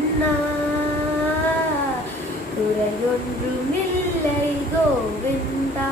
கண்ணா குறையொன்றுமில்லை கோவிந்தா.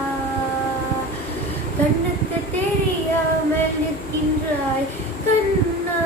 கண்ணுக்கு தெரியாமல் நிற்கின்றாய் கண்ணா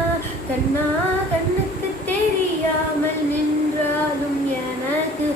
கண்ணா, கண்ணுக்கு தெரியாமல் நின்றாலும் எனக்கு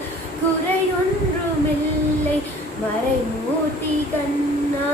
குறையொன்றுமில்லை மறைமூர்த்தி கண்ணா.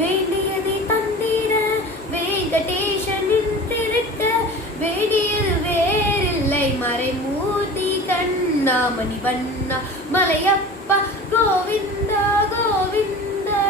வேண்டியதை தந்திட வேங்கடேசனின் திருக்க வேடியில் வேறில்லை மறைமூர்த்தி கண்ணா. மணிவண்ணா மலையப்பா கோவிந்தா கோவிந்தா.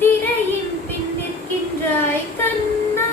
திரையின் பின் நிற்கின்றாய் கண்ணா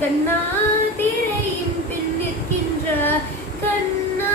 கண்ணா, திரையின் பின் நிற்கின்றாய் கண்ணா.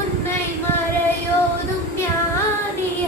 உன்னை மறையோதும் ஞானிய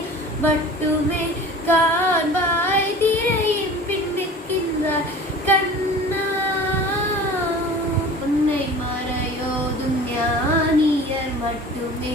மட்டுமே காண்பாய். திரையின் பின் நிற்கின்றாய் கண்ணா. உன்னை மறையோதும் ஞானியர் மட்டுமே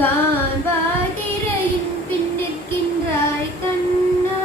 காண்பாய். திரையின் பின் நிற்கின்றாய் கண்ணா.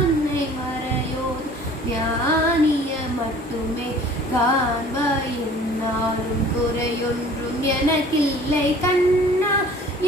உன்னை மறையோதும் ஞானியர் மட்டுமே காண்பாய். என்னாலும் குறையொன்றும் எனக்கில்லை கண்ணா,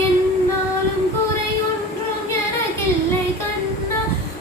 என்னாலும் குறையொன்றும் எனக்கில்லை கண்ணா.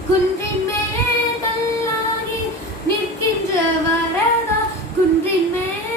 குன்றின் மேல் கல்லாகி நிற்கின்ற வரதா, குன்றின் மேல்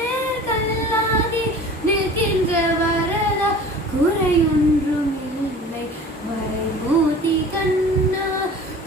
கல்லாகி நிற்கின்ற வரதா. குறையொன்றும் இல்லை மறைமூர்த்தி கண்ணா,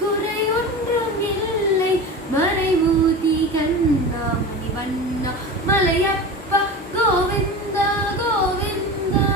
குறையொன்றும் இல்லை மறைமூர்த்தி கண்ணா. மணிவண்ணா மலையப்பா கோவிந்தா கோவிந்தா.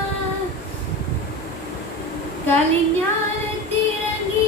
கலிஞானத்திறங்கி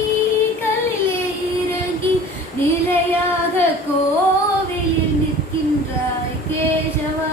கல்லிலே இறங்கி நிலையாக கோவிலில் நிற்கின்றாய் கேசவா.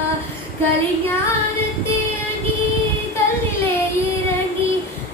கலிஞானத்திறங்கி கல்லிலே இறங்கி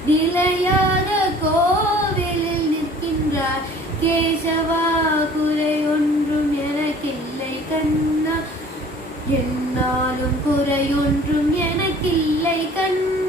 நிலையாக கோவிலில் நிற்கின்றாய் கேசவா. குறையொன்றும் எனக்கில்லை கண்ணா, என்னாலும் குறையொன்றும் எனக்கில்லை கண்ணா.